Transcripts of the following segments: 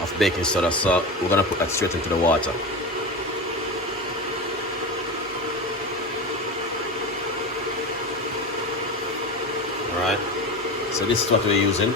of baking soda, so we're gonna put that straight into the water. Alright, so this is what we're using.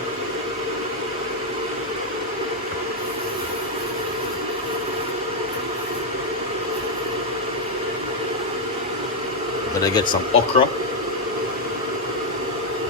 We're gonna get some okra.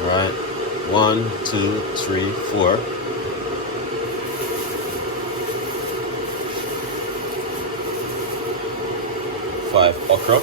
Alright, 1, 2, 3, 4. Five okra.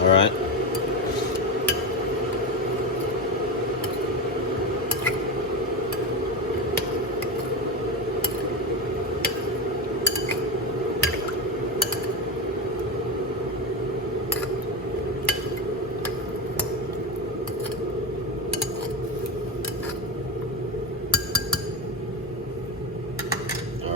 All right.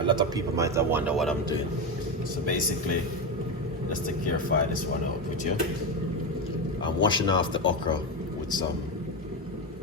A lot of people might have wondered what I'm doing. So basically, let's take care of this one out with you. I'm washing off the okra with some,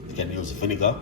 you can use vinegar.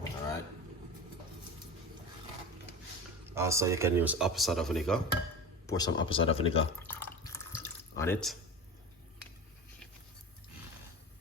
Alright. Also, you can use apple cider vinegar. Pour some apple cider vinegar on it.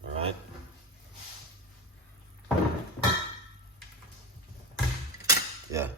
Alright. Yeah.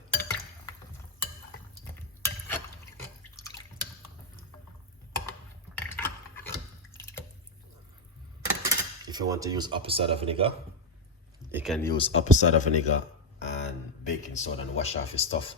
If you want to use apple cider vinegar, you can use apple cider vinegar and baking soda and wash off your stuff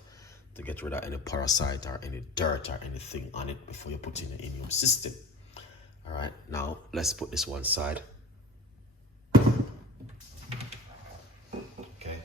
to get rid of any parasite or any dirt or anything on it before you put it in your system. All right, now let's put this one side. Okay.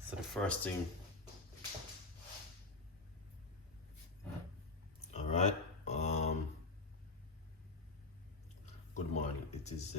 So the first thing, all right. Good morning. It is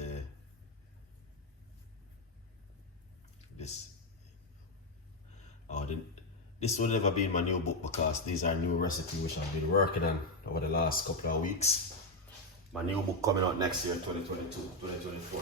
this. This will never be in my new book because these are new recipes which I've been working on over the last couple of weeks. My new book coming out next year, 2022, 2024.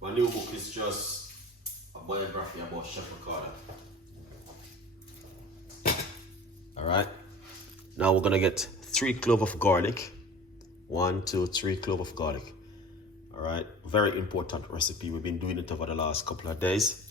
My new book is just a biography about Chef Ricardo. Alright, now we're gonna get 3 cloves of garlic. 1, 2, 3 cloves of garlic. Alright, very important recipe. We've been doing it over the last couple of days.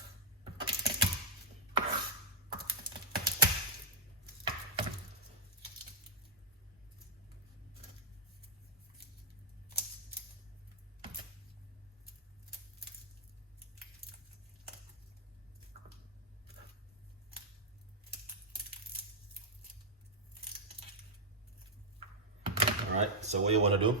Alright, so what you want to do,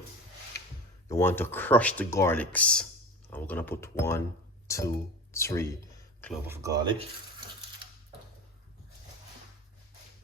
you want to crush the garlics. And we're going to put 1, 2, 3 cloves of garlic.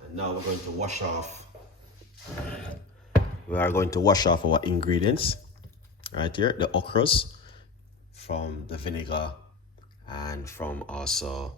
And now we're going to wash off. We are going to wash off our ingredients right here, the okras from the vinegar and from also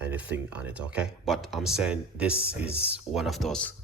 anything on it, okay? But I'm saying this is one of those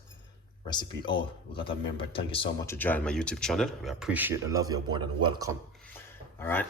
recipe. Oh, we got a member. Thank you so much for joining my YouTube channel. We appreciate the love. You're more than welcome. All right.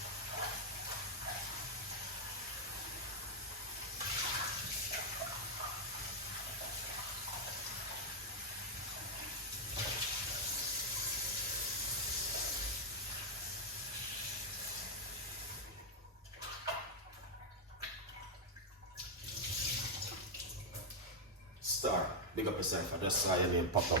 Star, big up yourself. I just saw your name pop up.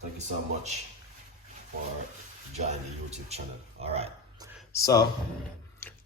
Thank you so much for join the YouTube channel. All right. So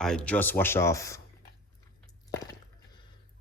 I just wash off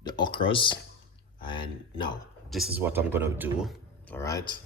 the okras, and now this is what I'm gonna do. All right.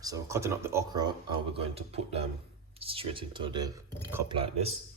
So cutting up the okra, and we're going to put them straight into the cup like this.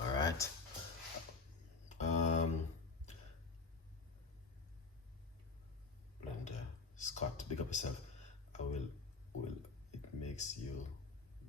All right. Blender. Scott, big up yourself. Will it makes you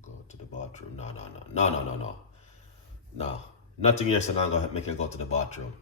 go to the bathroom? No. Nothing here so I'm gonna make you go to the bathroom.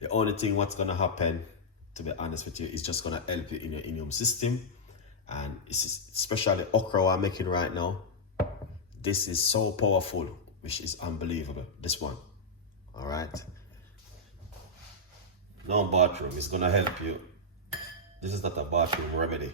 The only thing what's gonna happen, to be honest with you, is just gonna help you in your immune system. And especially okra I'm making right now. This is so powerful, which is unbelievable. This one. Alright. No bathroom, it's gonna help you. This is not a bathroom remedy.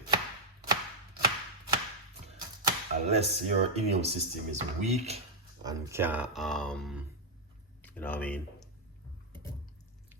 Unless your immune system is weak and can you know what I mean,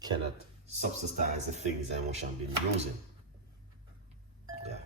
cannot subsidize the things that which I've been using. Yeah.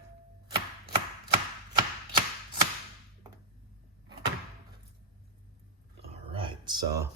Alright, so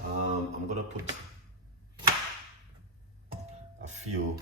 I'm gonna put a few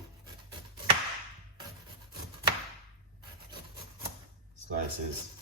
slices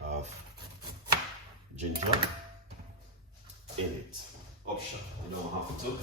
of ginger in it. Option, you don't have to.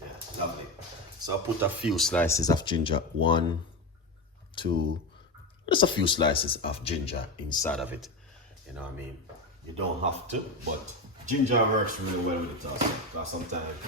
Yeah, lovely. So I put a few slices of ginger, 1, 2, just a few slices of ginger inside of it. You know what I mean? You don't have to, but ginger works really well with it also. Because sometimes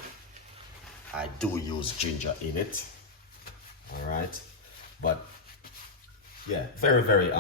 I do use ginger in it. Alright. But yeah, very, very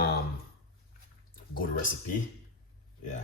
good recipe. Yeah.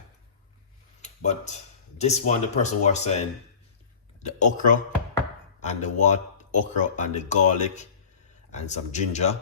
But this one, the person was saying the okra and the garlic and some ginger,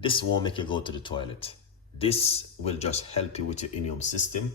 this won't make you go to the toilet. This will just help you with your immune system.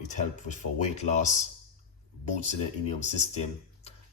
It helps with for weight loss, boosts in the immune system,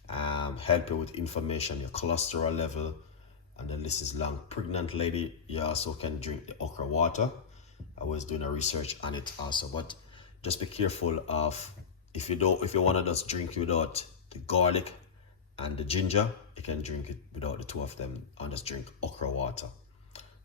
help you with inflammation, your cholesterol level, and the list is long. Pregnant lady, you also can drink the okra water. I was doing a research on it also, but just be careful of if you want to just drink without the garlic and the ginger, you can drink it without the two of them and just drink okra water.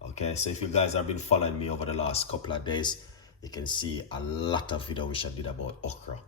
Okay, so if you guys have been following me over the last couple of days, you can see a lot of video which I did about okra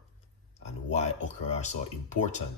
and why okra are so important.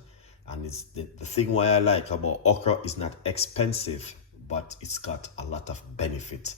And it's the thing why I like about okra is not expensive, but it's got a lot of benefit.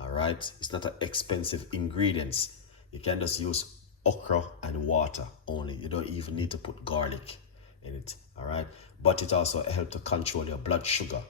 All right, it's not an expensive ingredients. You can just use okra and water only. You don't even need to put garlic in it. All right, but it also helps to control your blood sugar,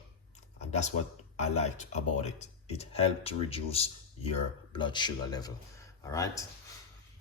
and that's what I liked about it. It helped to reduce your blood sugar level. All right,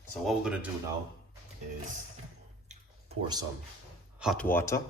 so what we're gonna do now is pour some hot water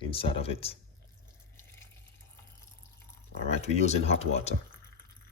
inside of it. All right, we're using hot water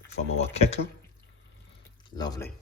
from our kettle. Lovely.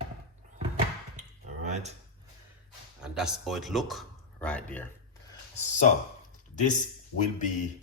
All right, and that's how it look right there. So this will be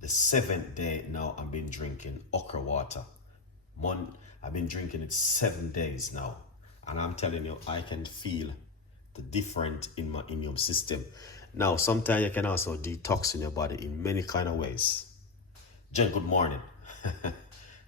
the 7th day now I've been drinking okra water. I've been drinking it 7 days now, and I'm telling you, I can feel the difference in my immune system. Now, sometimes you can also detox in your body in many kind of ways. Jen, good morning.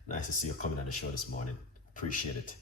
Nice to see you coming on the show this morning. Appreciate it.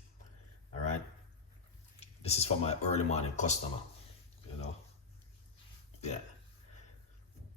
All right. This is for my early morning customer, you know. Yeah.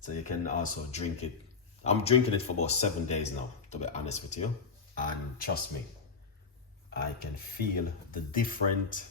So you can also drink it. I'm drinking it for about 7 days now, to be honest with you. And trust me, I can feel the difference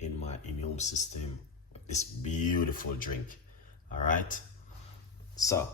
in my immune system with this beautiful drink. All right. So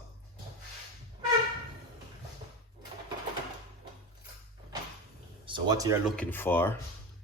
what you're looking for,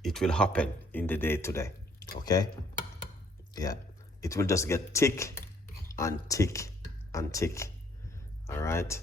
it will happen in the day today. Okay. Yeah. It will just get thick and thick and thick. All right.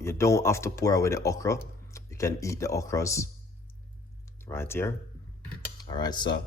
You don't have to pour away the okra. You can eat the okras right here. All right. So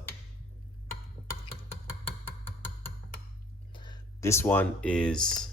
this one is,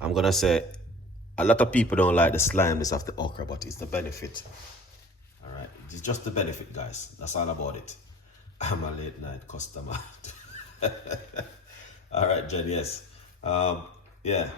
I'm gonna say, a lot of people don't like the slimeness of the okra, but it's the benefit. All right, it's just the benefit, guys. That's all about it. I'm a late night customer. All right, Jen. Yes. Yeah.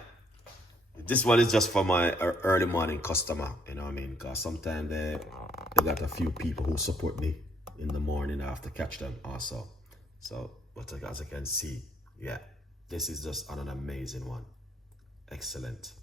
This one is just for my early morning customer. You know what I mean? Because sometimes they got a few people who support me in the morning. I have to catch them also. So, but as I can see, yeah, this is just an amazing one. Excellent.